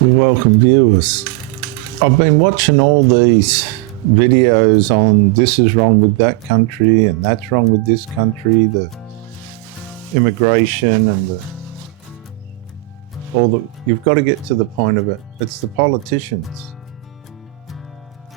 Welcome viewers. I've been watching all these videos on this is wrong with that country and that's wrong with this country, the immigration and you've got to get to the point of it. It's the politicians.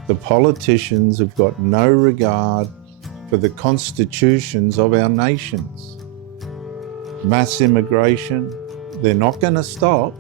The politicians have got no regard for the constitutions of our nations. Mass immigration, they're not going to stop.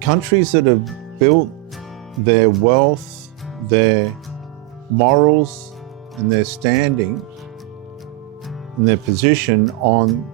Countries that have built their wealth, their morals and their standing and their position on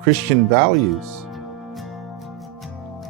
Christian values.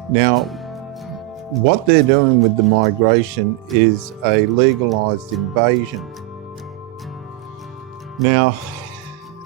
Now, what they're doing with the migration is a legalised invasion. Now,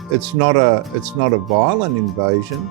it's not a violent invasion.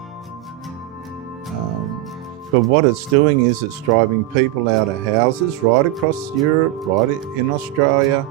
But what it's doing is it's driving people out of houses right across Europe, right in Australia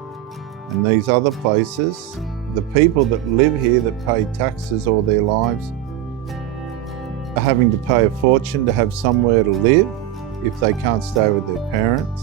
and these other places. The people that live here that pay taxes all their lives are having to pay a fortune to have somewhere to live if they can't stay with their parents.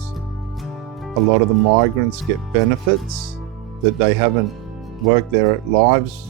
A lot of the migrants get benefits that they haven't worked their lives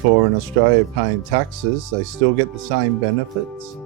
for in Australia paying taxes. They still get the same benefits.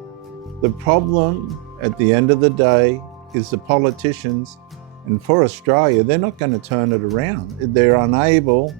The problem at the end of the day is the politicians, and for Australia, they're not going to turn it around. They're unable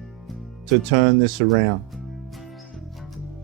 to turn this around.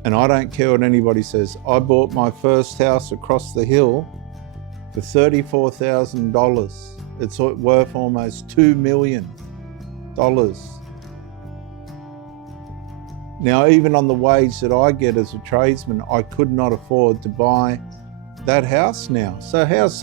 And I don't care what anybody says. I bought my first house across the hill for $34,000. It's worth almost $2 million. Now, even on the wage that I get as a tradesman, I could not afford to buy that house now. So how's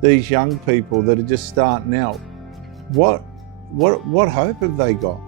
these young people that are just starting out, what hope have they got?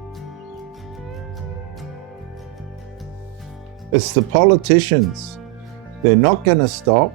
It's the politicians. They're not going to stop.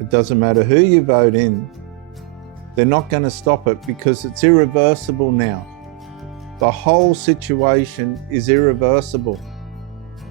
It doesn't matter who you vote in. They're not going to stop it because it's irreversible now. The whole situation is irreversible.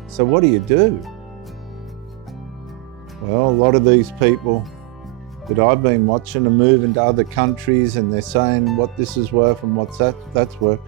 So what do? Well, a lot of these people that I've been watching are moving to other countries and they're saying what this is worth and what's that's worth.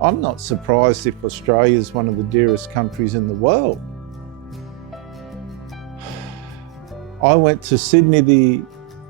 I'm not surprised if Australia is one of the dearest countries in the world. I went to Sydney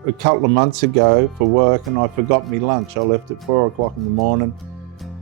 a couple of months ago for work and I forgot my lunch. I left at 4 o'clock in the morning.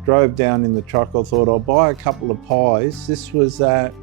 Drove down in the truck. I thought I'll buy a couple of pies. This was at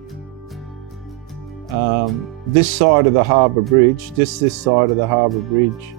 this side of the Harbour Bridge, just this side of the Harbour Bridge,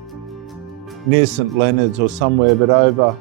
near St Leonard's or somewhere, but over,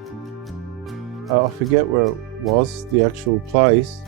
I forget where it was, the actual place.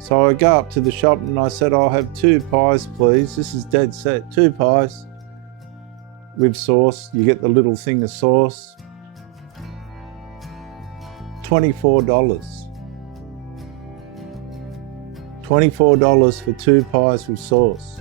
So I go up to the shop and I said, I'll have 2 pies, please. This is dead set, 2 pies with sauce. You get the little thing of sauce. $24. $24 for 2 pies with sauce.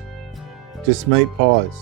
Just meat pies.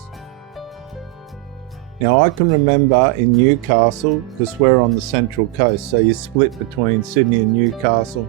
Now I can remember in Newcastle, because we're on the Central Coast, so you split between Sydney and Newcastle,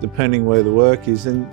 depending where the work is. And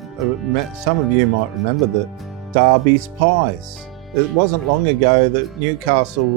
some of you might remember the Derby's pies. It wasn't long ago that Newcastle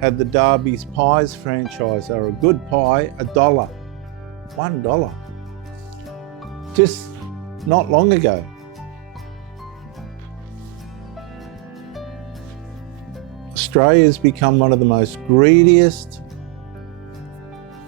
had the Derby's Pies franchise. They were a good pie, $1. $1. Just not long ago. Australia's become one of the most greediest,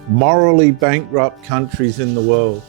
morally bankrupt countries in the world.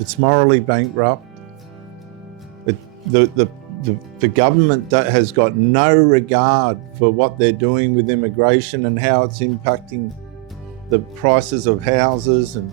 It's morally bankrupt. The government has got no regard for what they're doing with immigration and how it's impacting the prices of houses and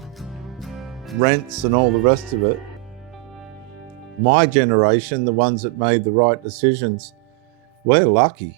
rents and all the rest of it. My generation, the ones that made the right decisions, we're lucky,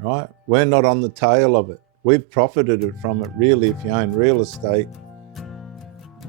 right? We're not on the tail of it. We've profited from it, really. If you own real estate,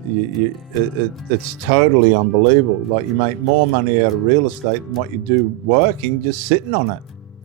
it's totally unbelievable. Like, you make more money out of real estate than what you do working, just sitting on it.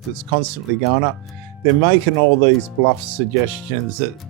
It's constantly going up. They're making all these bluff suggestions that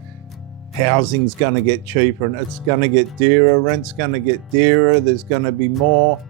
housing's going to get cheaper and it's going to get dearer, rent's going to get dearer, there's going to be more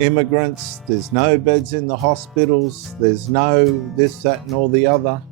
immigrants, there's no beds in the hospitals, there's no this, that and all the other.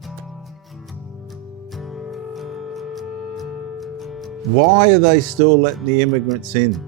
Why are they still letting the immigrants in?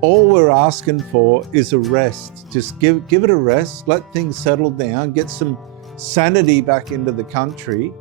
All we're asking for is a rest. Just give it a rest, let things settle down, get some sanity back into the country,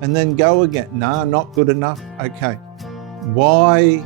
and then go again. No, not good enough. Okay. Why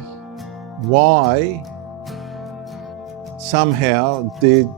somehow did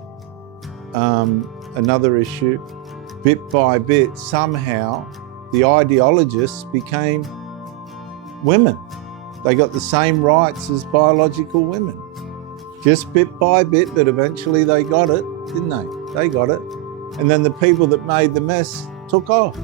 another issue, bit by bit, somehow the ideologists became women. They got the same rights as biological women. Just bit by bit, but eventually they got it, didn't they? They got it. And then the people that made the mess took off.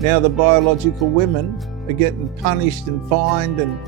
Now the biological women are getting punished and fined and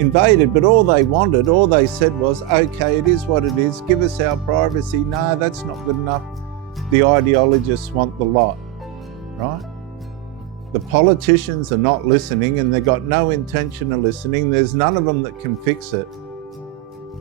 invaded, but all they said was, okay, it is what it is, give us our privacy. No, that's not good enough. The ideologists want the lot, right? The politicians are not listening, and they've got no intention of listening. There's none of them that can fix it.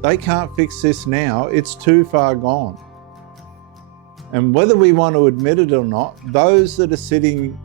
They can't fix this now. It's too far gone. And whether we want to admit it or not, those that are sitting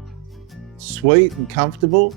sweet and comfortable,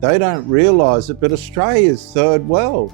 they don't realise it, but Australia's third world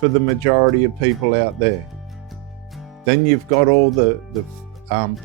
for the majority of people out there. Then you've got all the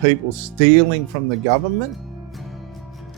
people stealing from the government.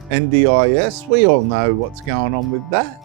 NDIS, we all know what's going on with that.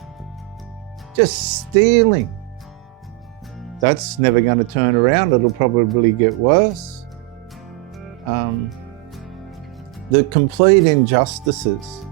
Just stealing. That's never going to turn around. It'll probably get worse. The complete injustices.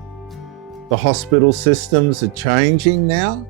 The hospital systems are changing now.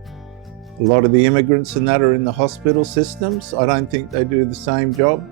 A lot of the immigrants and that are in the hospital systems. I don't think they do the same job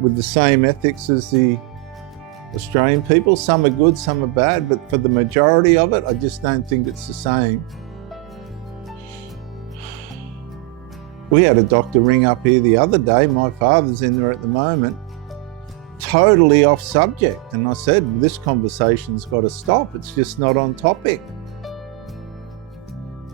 with the same ethics as the Australian people. Some are good, some are bad, but for the majority of it, I just don't think it's the same. We had a doctor ring up here the other day. My father's in there at the moment, totally off subject. And I said, this conversation's got to stop. It's just not on topic.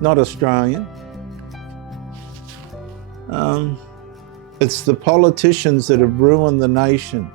Not Australian. It's the politicians that have ruined the nation.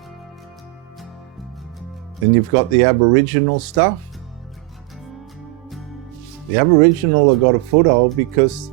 And you've got the Aboriginal stuff. The Aboriginal have got a foothold because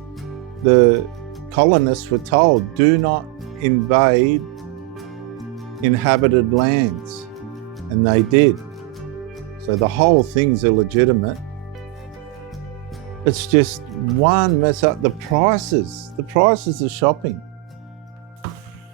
the colonists were told, do not invade inhabited lands. And they did. So the whole thing's illegitimate. It's just one mess up. The prices of shopping.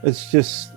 It's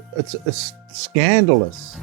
scandalous.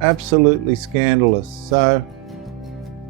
Absolutely scandalous. So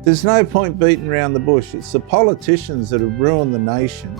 there's no point beating around the bush. It's the politicians that have ruined the nation.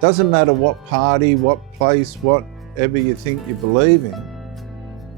Doesn't matter what party, what place, whatever you think you believe in.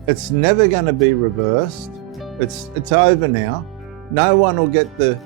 It's never going to be reversed. It's over now. No one will get the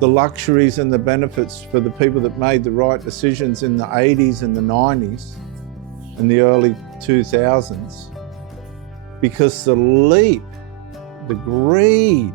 luxuries and the benefits for the people that made the right decisions in the 80s and the 90s and the early 2000s. Because the leap, the greed,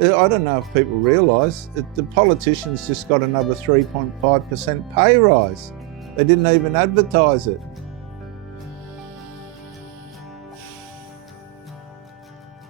I don't know if people realise that the politicians just got another 3.5% pay rise. They didn't even advertise it.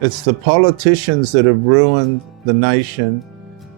It's the politicians that have ruined the nation,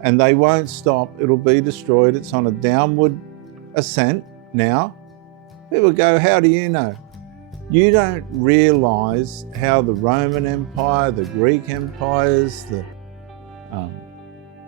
and they won't stop. It'll be destroyed. It's on a downward ascent now. People go, how do you know? You don't realise how the Roman Empire, the Greek empires,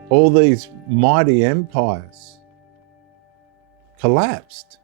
all these mighty empires collapsed.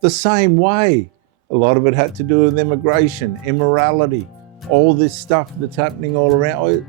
The same way. A lot of it had to do with immigration, immorality, all this stuff that's happening all around.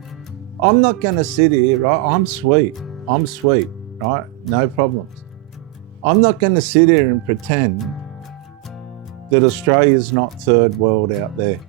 I'm not going to sit here, right? I'm sweet, right? No problems. I'm not going to sit here and pretend that Australia's not third world out there.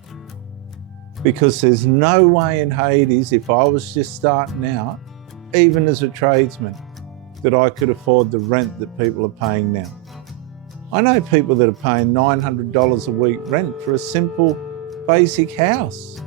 Because there's no way in Hades, if I was just starting out, even as a tradesman, that I could afford the rent that people are paying now. I know people that are paying $900 a week rent for a simple, basic house.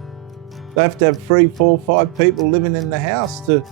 They have to have 3, 4, 5 people living in the house to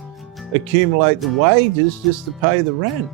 accumulate the wages just to pay the rent.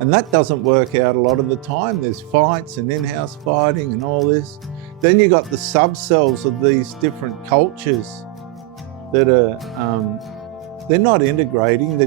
And that doesn't work out a lot of the time. There's fights and in-house fighting and all this. Then you got the subcells of these different cultures that are, they're not integrating,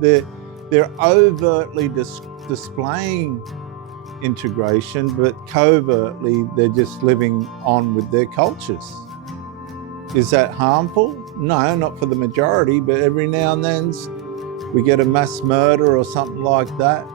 they're overtly displaying integration, but covertly they're just living on with their cultures. Is that harmful? No, not for the majority, but every now and then we get a mass murder or something like that.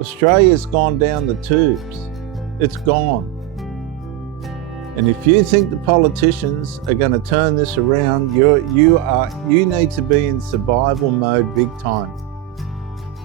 Australia's gone down the tubes. It's gone. And if you think the politicians are going to turn this around, you need to be in survival mode big time.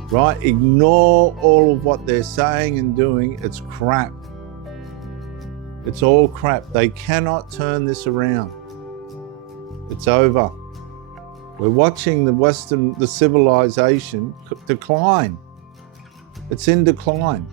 Right? Ignore all of what they're saying and doing. It's crap. It's all crap. They cannot turn this around. It's over. We're watching the civilization decline. It's in decline.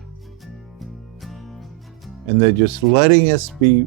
And they're just letting us be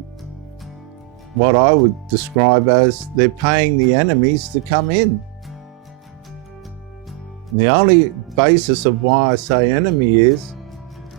what I would describe as they're paying the enemies to come in. And the only basis of why I say enemy is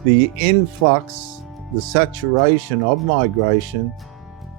the influx, the saturation of migration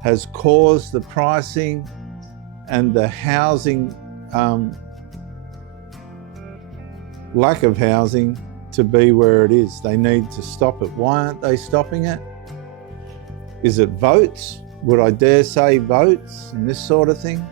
has caused the pricing and the housing, lack of housing to be where it is. They need to stop it. Why aren't they stopping it? Is it votes? Would I dare say votes and this sort of thing?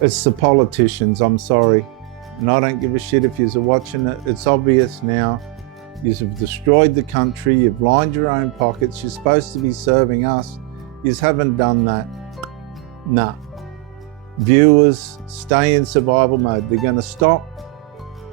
It's the politicians, I'm sorry. And I don't give a shit if you're watching it. It's obvious now. You've destroyed the country. You've lined your own pockets. You're supposed to be serving us. You haven't done that. Nah. Viewers, stay in survival mode. They're going to stop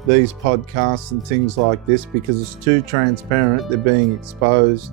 these podcasts and things like this because it's too transparent. They're being exposed.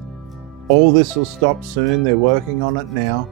All this will stop soon. They're working on it now.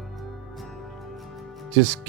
Just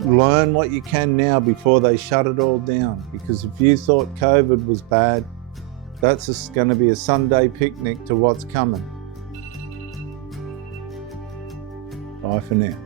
learn what you can now before they shut it all down. Because if you thought COVID was bad, that's just going to be a Sunday picnic to what's coming. Bye for now.